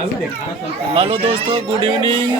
Hello दोस्तों, good evening.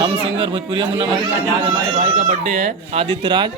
हम singer Bhojpuri Munna Malik, आज हमारे भाई का बर्थडे है, आदित्य राज।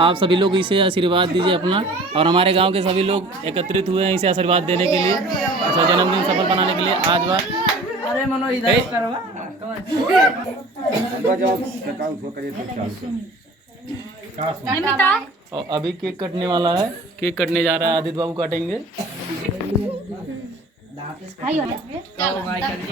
आप सभी लोग इसे आशीर्वाद दीजिए अपना, और हमारे गांव के सभी लोग एकत्रित हुए हैं इसे आशीर्वाद देने के लिए, इसका जन्मदिन सफल बनाने के लिए। आज बार और अभी केक कटने वाला है, केक कटने जा रहा है, आदित्य बाबू काटेंगे।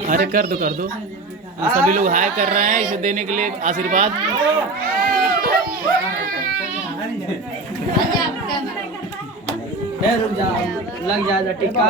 अरे कर दो सभी लोग हाय कर रहे हैं इसे देने के लिए आशीर्वाद। रुक जा, लग जाएगा टिक्का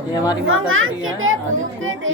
ये हमारी माता श्री है,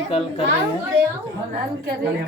कल कर रही है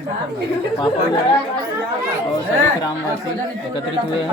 पापा वगैरह और सभी ग्रामवासी एकत्रित हुए हैं।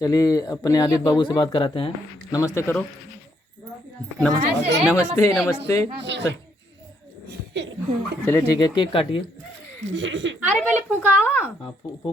चलिए अपने आदित्य बाबू से बात कराते हैं। नमस्ते करो। नमस्ते नमस्ते। चलिए ठीक है, केक काटिए। अरे पहले फुकाओ। हाँ फूको।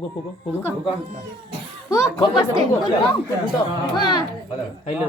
Hello,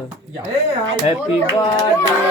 happy birthday.